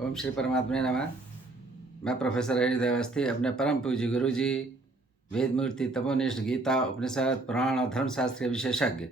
ओम श्री परमात्मा नमः। मैं प्रोफेसर हरिहर अवस्थी अपने परम पूज्य गुरु जी वेद मूर्ति तपोनिष्ठ गीता उपनिषद पुराण और धर्मशास्त्रीय विशेषज्ञ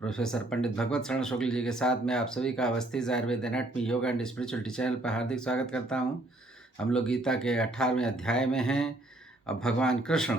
प्रोफेसर पंडित भगवत शरण शुक्ल जी के साथ में आप सभी का Awasthi Ayurveda anatomy yoga and spirituality channel पर हार्दिक स्वागत करता हूं। हम लोग गीता के 18वें अध्याय में हैं। अब भगवान कृष्ण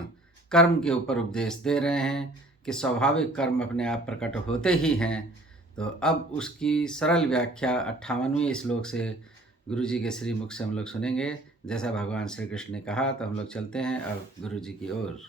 कर्म के ऊपर उपदेश दे रहे हैं कि स्वाभाविक कर्म अपने आप प्रकट होते ही हैं। तो अब उसकी सरल व्याख्या 58वें श्लोक से गुरु जी के श्री मुख से हम लोग सुनेंगे। जैसा भगवान श्री कृष्ण ने कहा तो हम लोग चलते हैं अब गुरु जी की ओर।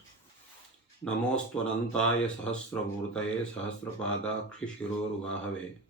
नमोस्त्वनन्ताय सहस्रमूर्तये सहस्रपादाक्षिशिरोर्बाहवे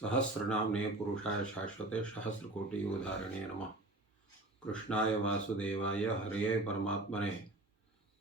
सहस्रनाम्ने पुरुषाय शाश्वते सहस्रकोटियुगधारिणे नमः। कृष्णाय वासुदेवाय हरये परमात्मने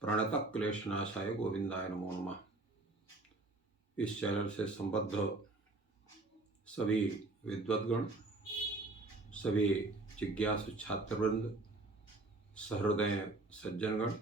प्रणतक्लेशनाशाय गोविंदाय नमो नमः। इस चैनल से संबद्ध सभी विद्वद्गण, सभी जिज्ञासु छात्रवृंद, सहृदय सज्जनगण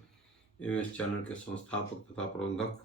एवं इस चैनल के संस्थापक तथा प्रबंधक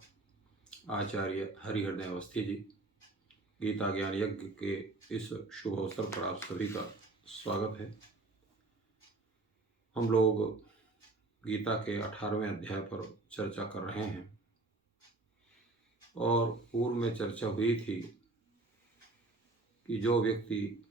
आचार्य हरिहर अवस्थी जी, गीता ज्ञान यज्ञ के इस शुभ अवसर पर आप सभी का स्वागत है। हम लोग गीता के 18वें अध्याय पर चर्चा कर रहे हैं और पूर्व में चर्चा हुई थी कि जो व्यक्ति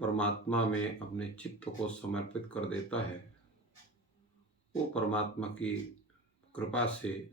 परमात्मा में अपने चित्त को समर्पित कर देता है वो परमात्मा की कृपा से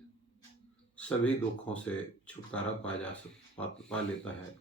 सभी दुखों से छुटकारा पा लेता है।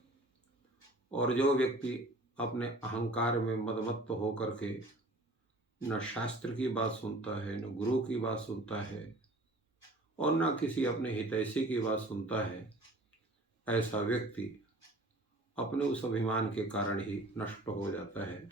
और जो व्यक्ति अपने अहंकार में मदमत्त होकर के न शास्त्र की बात सुनता है, न गुरु की बात सुनता है और न किसी अपने हितैषी की बात सुनता है, ऐसा व्यक्ति अपने उस अभिमान के कारण ही नष्ट हो जाता है।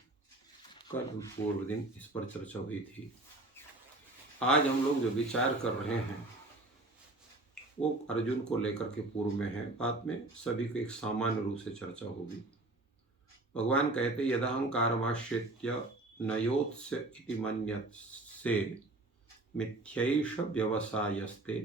कल पूर्व दिन इस पर चर्चा हुई थी। आज हम लोग जो विचार कर रहे हैं वो अर्जुन को लेकर के पूर्व में है, बाद में सभी को एक सामान्य रूप से चर्चा होगी। भगवान कहते यदहंकारमाश्रित्य नयोत्स्य इति मन्यसे मिथ्यैष व्यवसायस्ते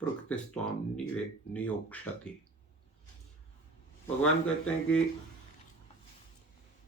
प्रकृतिस्त्वां नियोक्ष्यति। भगवान कहते हैं कि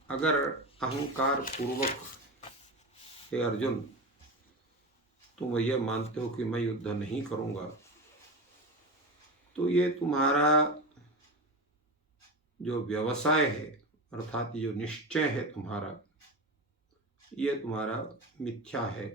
अगर अहंकार पूर्वक हे अर्जुन तुम यह मानते हो कि मैं युद्ध नहीं करूंगा, तो ये तुम्हारा जो व्यवसाय है अर्थात जो निश्चय है तुम्हारा, ये तुम्हारा मिथ्या है।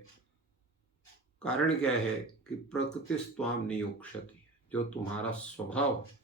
कारण क्या है कि प्रकृतिस्त्वां नियोक्ष्यति, जो तुम्हारा स्वभाव है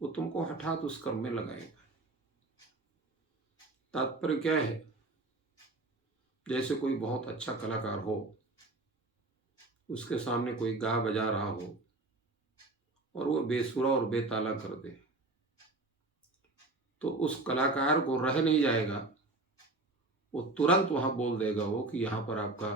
वो तुमको हठात उस कर्म में लगाएगा। तात्पर्य क्या है, जैसे कोई बहुत अच्छा कलाकार हो, उसके सामने कोई गा बजा रहा हो और वो बेसुरा और बेताला कर दे, तो उस कलाकार को रह नहीं जाएगा, वो तुरंत वहाँ बोल देगा वो कि यहाँ पर आपका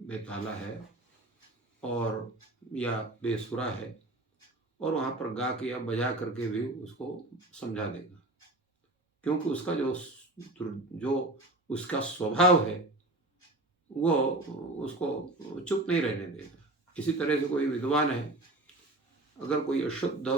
बेताला है और या बेसुरा है, और वहाँ पर गा के या बजा करके भी उसको समझा देगा। क्योंकि उसका जो उसका स्वभाव है वो उसको चुप नहीं रहने देगा। इसी तरह से कोई विद्वान है, अगर कोई अशुद्ध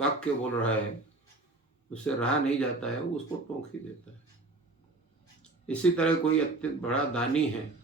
वाक्य बोल रहा है उससे रहा नहीं जाता है, वो उसको टोक ही देता है। इसी तरह कोई अत्यंत बड़ा दानी है,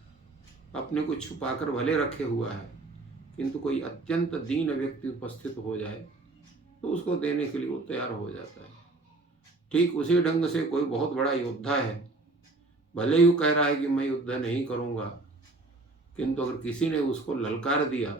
अपने को छुपाकर भले रखे हुआ है, किंतु कोई अत्यंत दीन व्यक्ति उपस्थित हो जाए तो उसको देने के लिए वो तैयार हो जाता है। ठीक उसी ढंग से कोई बहुत बड़ा योद्धा है, भले ही वो कह रहा है कि मैं युद्ध नहीं करूंगा, किंतु अगर किसी ने उसको ललकार दिया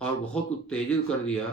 और बहुत उत्तेजित कर दिया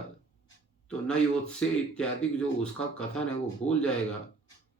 तो न योत्स्य इत्यादि जो उसका कथन है वो भूल जाएगा,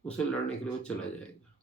उसे लड़ने के लिए वो चला जाएगा।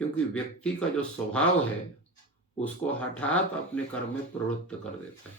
क्योंकि व्यक्ति का जो स्वभाव है उसको हठात अपने कर्म में प्रवृत्त कर देता है।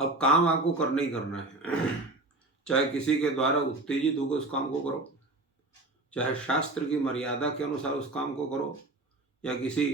अब काम आपको करना ही करना है, चाहे किसी के द्वारा उत्तेजित होकर उस काम को करो, चाहे शास्त्र की मर्यादा के अनुसार उस काम को करो, या किसी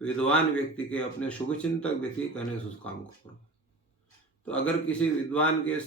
विद्वान व्यक्ति के अपने शुभचिंतक व्यक्ति कहने से उस काम को करो। तो अगर किसी विद्वान के,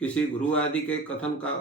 किसी गुरु आदि के कथन का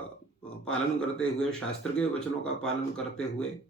पालन करते हुए, शास्त्र के वचनों का पालन करते हुए,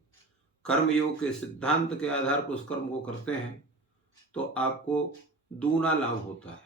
कर्मयोग के सिद्धांत के आधार पर उस कर्म को करते हैं तो आपको दूना लाभ होता है।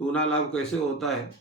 दूना लाभ कैसे होता है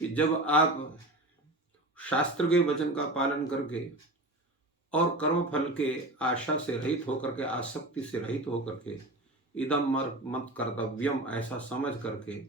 कि जब आप शास्त्र के वचन का पालन करके और कर्म फल के आशा से रहित होकर के, आसक्ति से रहित होकर के, इदम मत कर्तव्यम ऐसा समझ करके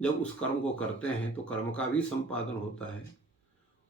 जब उस कर्म को करते हैं तो कर्म का भी संपादन होता है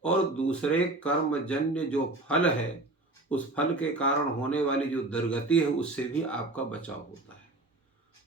और दूसरे कर्मजन्य जो फल है उस फल के कारण होने वाली जो दुर्गति है उससे भी आपका बचाव होता है।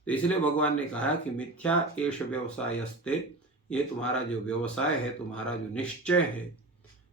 तो इसलिए भगवान ने कहा कि मिथ्या एष व्यवसायस्ते, ये तुम्हारा जो व्यवसाय है, तुम्हारा जो निश्चय है,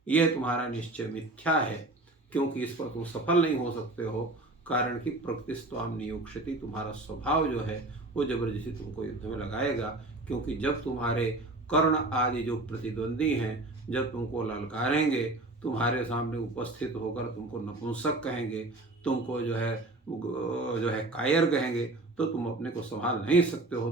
ये तुम्हारा निश्चय मिथ्या है, क्योंकि इस पर तुम सफल नहीं हो सकते हो। कारण कि प्रकृतिस्त्वाम नियोक्ष्यति, तुम्हारा स्वभाव जो है वो जबरदस्ती तुमको युद्ध में लगाएगा। क्योंकि जब तुम्हारे कर्ण आदि जो प्रतिद्वंदी हैं जब तुमको ललकारेंगे, तुम्हारे सामने उपस्थित होकर तुमको नपुंसक कहेंगे, तुमको जो है कायर कहेंगे, तो तुम अपने को संभाल नहीं सकते हो,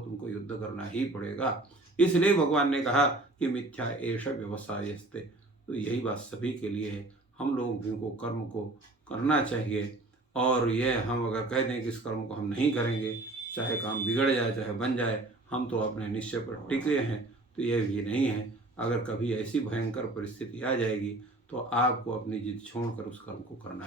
तुमको युद्ध करना ही पड़ेगा। इसलिए भगवान ने कहा कि मिथ्या एष व्यवसायस्ते। तो यही बात सभी के लिए है, हम लोग भी को कर्म को करना चाहिए। और यह हम अगर कह दें कि इस कर्म को हम नहीं करेंगे, चाहे काम बिगड़ जाए चाहे बन जाए, हम तो अपने निश्चय पर टिके हैं, तो यह भी नहीं है। अगर कभी ऐसी भयंकर परिस्थिति आ जाएगी तो आपको अपनी जिद छोड़कर उस कर्म को करना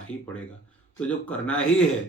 ही पड़ेगा। तो जब करना ही है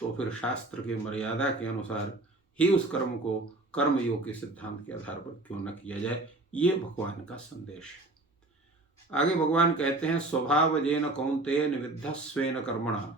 तो फिर शास्त्र के मर्यादा के अनुसार ही उस कर्म को कर्म योग के सिद्धांत के आधार पर क्यों न किया जाए, ये भगवान का संदेश है। आगे भगवान कहते हैं स्वभावजेन कौन्तेय निविद्धस्वेन कर्मणा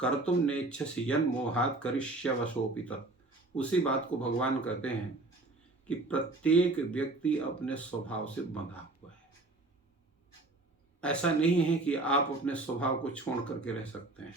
कर्तुम नेच्छसि यन् मोहात् करिष्यवशोऽपि तत्। उसी बात को भगवान कहते हैं कि प्रत्येक व्यक्ति अपने स्वभाव से बंधा हुआ है। ऐसा नहीं है कि आप अपने स्वभाव को छोड़ करके रह सकते हैं।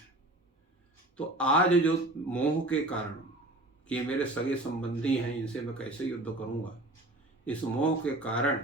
तो आज जो मोह के कारण कि मेरे सगे संबंधी हैं, इनसे मैं कैसे युद्ध करूंगा, इस मोह के कारण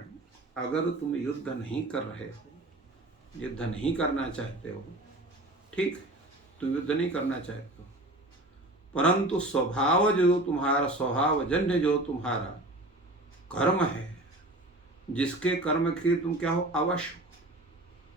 अगर तुम युद्ध नहीं कर रहे हो, युद्ध नहीं करना चाहते हो, ठीक, तुम युद्ध नहीं करना चाहते हो, परंतु स्वभाव जो तुम्हारा स्वभावजन्य जो तुम्हारा कर्म है, जिसके कर्म के तुम क्या हो, अवश्य हो,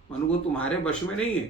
मन वो तुम्हारे वश में नहीं है,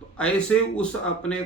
तो ऐसे उस अपने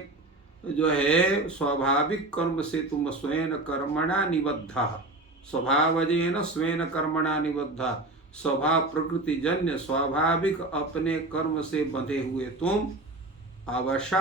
जो है स्वाभाविक कर्म से तुम स्वेन कर्मणा निबद्धा, स्वभावजेन स्वेन कर्मणा निबद्धा, स्वभाव प्रकृति जन्य स्वाभाविक अपने कर्म से बंधे हुए तुम अवश्य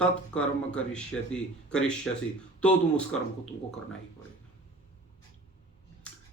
तत्कर्म करिष्यसि, तो तुम उस कर्म को तुमको करना ही पड़ेगा।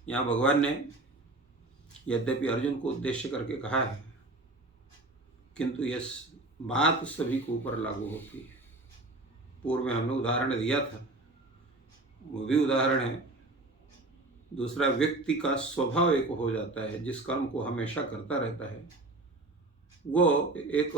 यहाँ भगवान ने यद्यपि अर्जुन को उद्देश्य करके कहा है, किंतु यह बात सभी के ऊपर लागू होती है। पूर्व में हमने उदाहरण दिया था, वो भी उदाहरण है। दूसरा, व्यक्ति का स्वभाव एक हो जाता है, जिस कर्म को हमेशा करता रहता है वो एक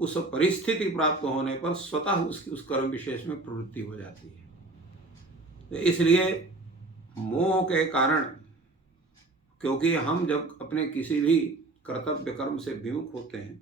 उस परिस्थिति प्राप्त होने पर स्वतः उसकी उस कर्म विशेष में प्रवृत्ति हो जाती है। तो इसलिए मोह के कारण, क्योंकि हम जब अपने किसी भी कर्तव्य कर्म से विमुख होते हैं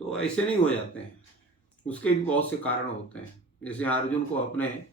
तो ऐसे नहीं हो जाते हैं, उसके भी बहुत से कारण होते हैं। जैसे अर्जुन को अपने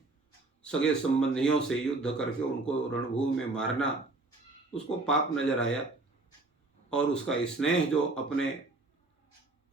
सगे संबंधियों से युद्ध करके उनको रणभूमि में मारना उसको पाप नजर आया, और उसका स्नेह जो अपने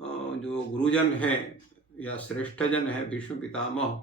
जो गुरुजन हैं या श्रेष्ठजन हैं, भीष्म पितामह,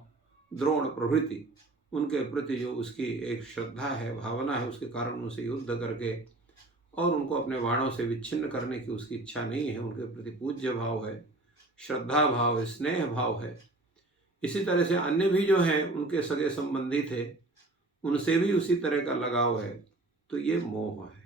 द्रोण प्रभृति, उनके प्रति जो उसकी एक श्रद्धा है, भावना है, उसके कारण उनसे युद्ध करके और उनको अपने बाणों से विच्छिन्न करने की उसकी इच्छा नहीं है, उनके प्रति पूज्य भाव है, श्रद्धा भाव है, स्नेह भाव है। इसी तरह से अन्य भी जो हैं उनके सगे संबंधी थे, उनसे भी उसी तरह का लगाव है। तो ये मोह है।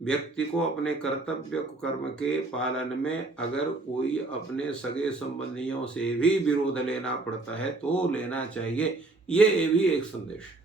व्यक्ति को अपने कर्तव्य कर्म के पालन में अगर कोई अपने सगे संबंधियों से भी विरोध लेना पड़ता है तो लेना चाहिए, ये भी एक संदेश है।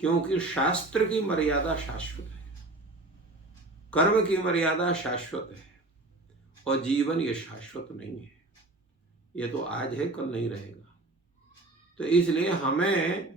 क्योंकि शास्त्र की मर्यादा शाश्वत है, कर्म की मर्यादा शाश्वत है, और जीवन ये शाश्वत नहीं है। ये तो आज है, कल नहीं रहेगा। तो इसलिए हमें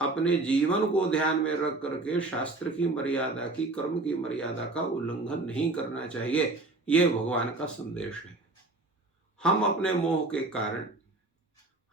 अपने जीवन को ध्यान में रख करके शास्त्र की मर्यादा की, कर्म की मर्यादा का उल्लंघन नहीं करना चाहिए। ये भगवान का संदेश है। हम अपने मोह के कारण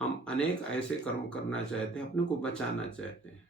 हम अनेक ऐसे कर्म करना चाहते हैं, अपने को बचाना चाहते हैं।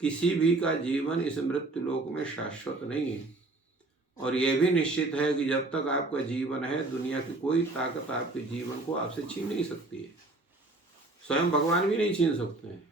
किसी भी का जीवन इस मृत्यु लोक में शाश्वत नहीं है, और यह भी निश्चित है कि जब तक आपका जीवन है, दुनिया की कोई ताकत आपके जीवन को आपसे छीन नहीं सकती है। स्वयं भगवान भी नहीं छीन सकते हैं।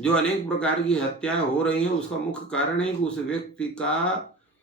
जो अनेक प्रकार की हत्याएं हो रही हैं उसका मुख्य कारण है कि उस व्यक्ति का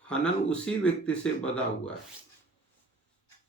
हनन उसी व्यक्ति से बधा हुआ है,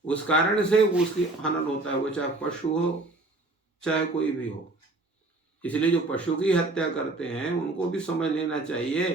उस कारण से वो उसकी हनन होता है, वो चाहे पशु हो चाहे कोई भी हो। इसलिए जो पशु की हत्या करते हैं उनको भी समझ लेना चाहिए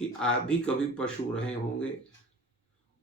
कि आप भी कभी पशु रहे होंगे,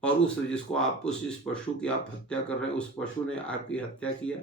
और उस जिस पशु की आप हत्या कर रहे हैं उस पशु ने आपकी हत्या किया,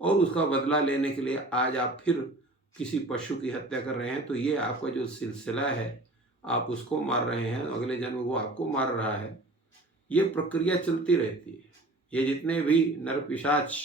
और उसका बदला लेने के लिए आज आप फिर किसी पशु की हत्या कर रहे हैं। तो ये आपका जो सिलसिला है, आप उसको मार रहे हैं, अगले जन्म वो आपको मार रहा है। ये प्रक्रिया चलती रहती है। ये जितने भी नर पिशाच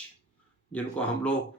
जिनको हम लोग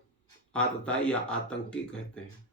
आतताई या आतंकी कहते हैं,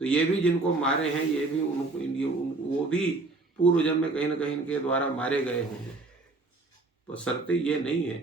तो ये भी जिनको मारे हैं, ये भी वो भी पूर्व जन्म में कहीं ना कहीं इनके द्वारा मारे गए होंगे। तो शर्त ये नहीं है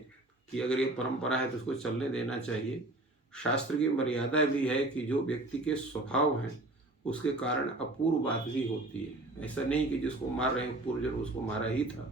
कि अगर ये परंपरा है तो उसको चलने देना चाहिए। शास्त्र की मर्यादा भी है कि जो व्यक्ति के स्वभाव हैं उसके कारण अपूर्व बात भी होती है। ऐसा नहीं कि जिसको मार रहे हैं पूर्व जन्म उसको मारा ही था।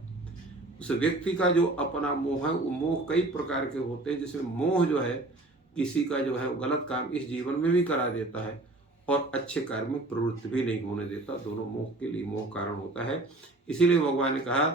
उस व्यक्ति का जो अपना मोह है, वो मोह कई प्रकार के होते हैं, जिसमें मोह जो है किसी का जो है वो गलत काम इस जीवन में भी करा देता है और अच्छे कार्य में प्रवृत्ति भी नहीं होने देता। दोनों मोह के लिए मोह कारण होता है। इसीलिए भगवान ने कहा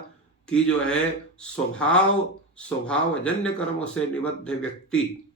कि जो है स्वभावजन्य कर्मों से निबद्ध व्यक्ति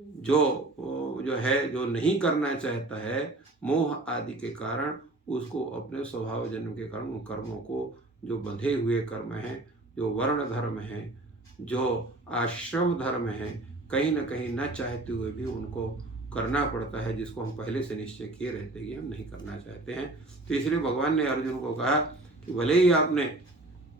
जो है जो नहीं करना चाहता है मोह आदि के कारण, उसको अपने स्वभावजन्य के कारण उन कर्मों को, जो बंधे हुए कर्म हैं, जो वर्ण धर्म हैं, जो आश्रम धर्म हैं, कहीं ना कहीं न चाहते हुए भी उनको करना पड़ता है, जिसको हम पहले से निश्चय किए रहते हैं कि हम नहीं करना चाहते हैं। तो इसलिए भगवान ने अर्जुन को कहा कि भले ही आपने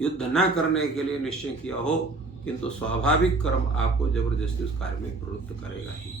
युद्ध न करने के लिए निश्चय किया हो, किंतु स्वाभाविक कर्म आपको जबरदस्ती उस कार्य में प्रवृत्त करेगा ही।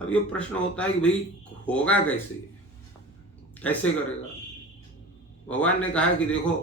अब ये प्रश्न होता है कि भाई होगा कैसे, कैसे करेगा। भगवान ने कहा कि देखो,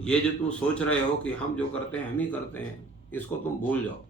ये जो तुम सोच रहे हो कि हम जो करते हैं हम ही करते हैं, इसको तुम भूल जाओ,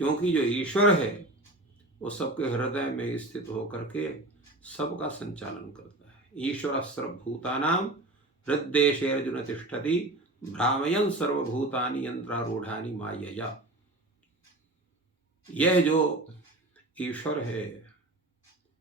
क्योंकि जो ईश्वर है वो सबके हृदय में स्थित होकर के सबका संचालन करता है। ईश्वर सर्वभूतानां हृद्देशे अर्जुन तिष्ठति भ्रामयन् सर्वभूतानि यंत्रारूढ़ानि मायया। यह जो ईश्वर है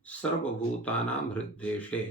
सर्वभूतानां हृद्देशे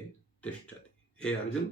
तिष्ठति, हे अर्जुन,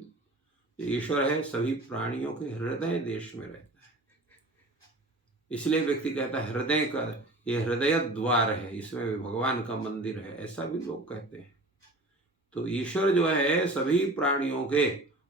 ईश्वर है सभी प्राणियों के हृदय देश में रहता है। इसलिए व्यक्ति कहता है हृदय का ये हृदय द्वार है, इसमें भी भगवान का मंदिर है, ऐसा भी लोग कहते हैं। तो ईश्वर जो है सभी प्राणियों के,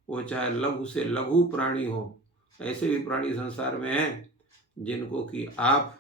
वो चाहे लघु से लघु प्राणी हो, ऐसे भी प्राणी संसार में हैं जिनको कि आप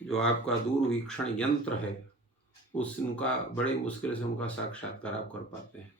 जो आपका दूरवीक्षण यंत्र है उनका बड़े मुश्किल से उनका साक्षात्कार आप कर पाते हैं।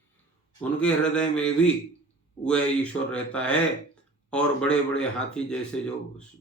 उनके हृदय में भी वह ईश्वर रहता है, और बड़े बड़े हाथी जैसे जो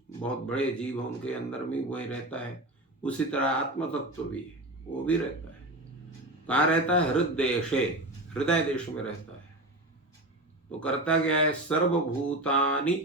बहुत बड़े जीव हैं उनके अंदर भी वही रहता है। उसी तरह आत्म तत्व भी है, वो भी रहता है। कहाँ रहता है? हृदय, हृदय देश में रहता है। तो करता क्या है? सर्वभूतानि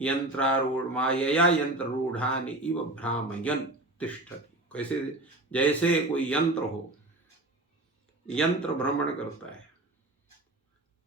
यंत्रारूढ़ मायया यंत्ररूढ़ानि इव भ्रामयन् तिष्ठति। कैसे? जैसे कोई यंत्र हो, यंत्र भ्रमण करता है,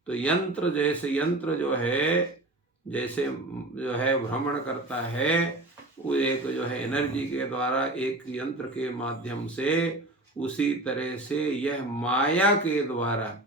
तो यंत्र जो है जैसे जो है भ्रमण करता है, वो एक जो है एनर्जी के द्वारा एक यंत्र के माध्यम से, उसी तरह से यह माया के द्वारा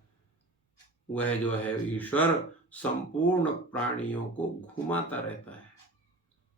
वह जो है ईश्वर संपूर्ण प्राणियों को घुमाता रहता है।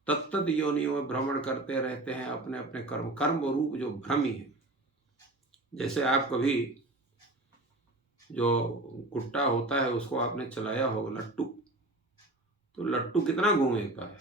तत्त योनियों में भ्रमण करते रहते हैं अपने अपने कर्म रूप जो भ्रमी है। जैसे आप कभी जो गुट्टा होता है उसको आपने चलाया होगा, लट्टू, तो लट्टू कितना घूमेगा है?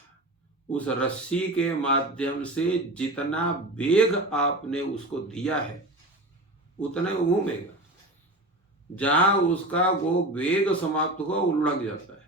उस रस्सी के माध्यम से जितना वेग आपने उसको दिया है उतने घूमेगा। जहां उसका वो वेग समाप्त हुआ वो लुढ़क जाता है।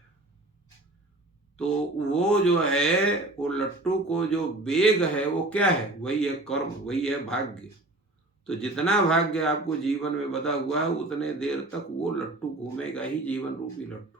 तो वो जो है वो लट्टू को जो वेग है वो क्या है? वही है कर्म, वही है भाग्य। तो जितना भाग्य आपको जीवन में बधा हुआ है उतने देर तक वो लट्टू घूमेगा ही, जीवन रूपी लट्टू।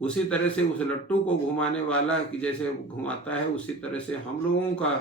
उसी तरह से उस लट्टू को घुमाने वाला कि जैसे घुमाता है, उसी तरह से हम लोगों का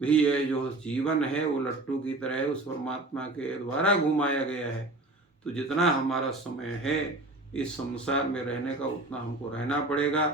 भी ये जो जीवन है वो लट्टू की तरह है, उस परमात्मा के द्वारा घुमाया गया है। तो जितना हमारा समय है इस संसार में रहने का उतना हमको रहना पड़ेगा,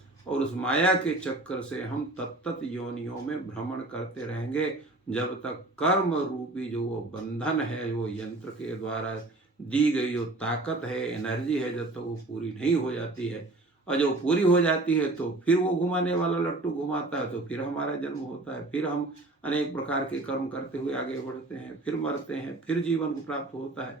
और उस माया के चक्कर से हम तत्त योनियों में भ्रमण करते रहेंगे। जब तक कर्म रूपी जो वो बंधन है, वो यंत्र के द्वारा दी गई जो ताकत है, एनर्जी है, जब तक वो पूरी नहीं हो जाती है, और जो पूरी हो जाती है तो फिर वो घुमाने वाला लट्टू घुमाता है, तो फिर हमारा जन्म होता है, फिर हम अनेक प्रकार के कर्म करते हुए आगे बढ़ते हैं, फिर मरते हैं, फिर जीवन को प्राप्त होता है।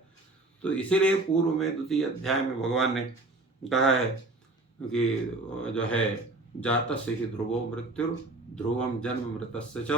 तो इसीलिए पूर्व में 2 अध्याय में भगवान ने कहा है कि जो है जातस्य हि ध्रुवो मृत्युर ध्रुवम जन्म मृतस्य च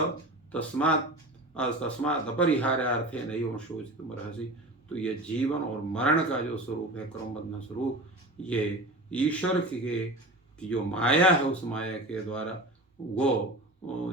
तस्मात् अपरिहार्यार्थे नैव शोचितुमर्हसि। तो ये जीवन और मरण का जो स्वरूप है, क्रम बंधन स्वरूप, ये ईश्वर की जो माया है, उस माया के द्वारा वो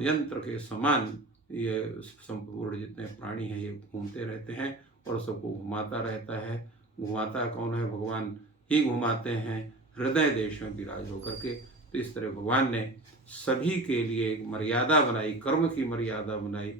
यंत्र के समान ये संपूर्ण जितने प्राणी हैं ये घूमते रहते हैं और सबको घुमाता रहता है। घुमाता कौन है? भगवान ही घुमाते हैं, हृदय देश में विराज होकर के। तो इस तरह भगवान ने सभी के लिए एक मर्यादा बनाई, कर्म की मर्यादा बनाई,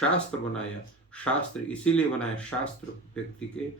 शास्त्र बनाया। शास्त्र इसीलिए बनाया, शास्त्र व्यक्ति के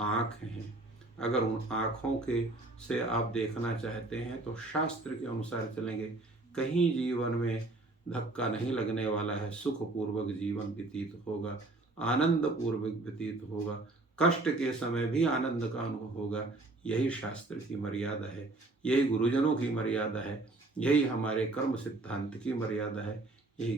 आँख हैं। अगर उन आँखों के से आप देखना चाहते हैं तो शास्त्र के अनुसार चलेंगे, कहीं जीवन में धक्का नहीं लगने वाला है, सुखपूर्वक जीवन व्यतीत होगा, आनंद पूर्वक व्यतीत होगा, कष्ट के समय भी आनंद का अनुभव होगा। यही शास्त्र की मर्यादा है, यही गुरुजनों की मर्यादा है, यही हमारे कर्म सिद्धांत की मर्यादा है, यही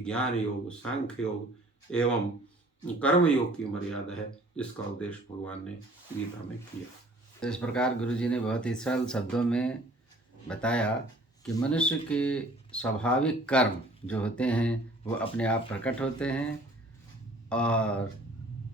ज्ञान योग, सांख्य योग एवं कर्म योग की मर्यादा है, जिसका उपदेश भगवान ने गीता में किया। तो इस प्रकार गुरुजी ने बहुत ही सरल शब्दों में बताया कि मनुष्य के स्वाभाविक कर्म जो होते हैं वो अपने आप प्रकट होते हैं और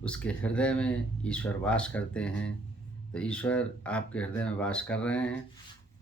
उसके हृदय में ईश्वर वास करते हैं। तो ईश्वर आपके हृदय में वास कर रहे हैं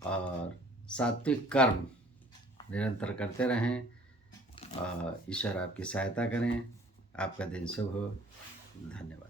और सात्विक कर्म निरंतर करते रहें और ईश्वर आपकी सहायता करें। आपका दिन शुभ हो। धन्यवाद।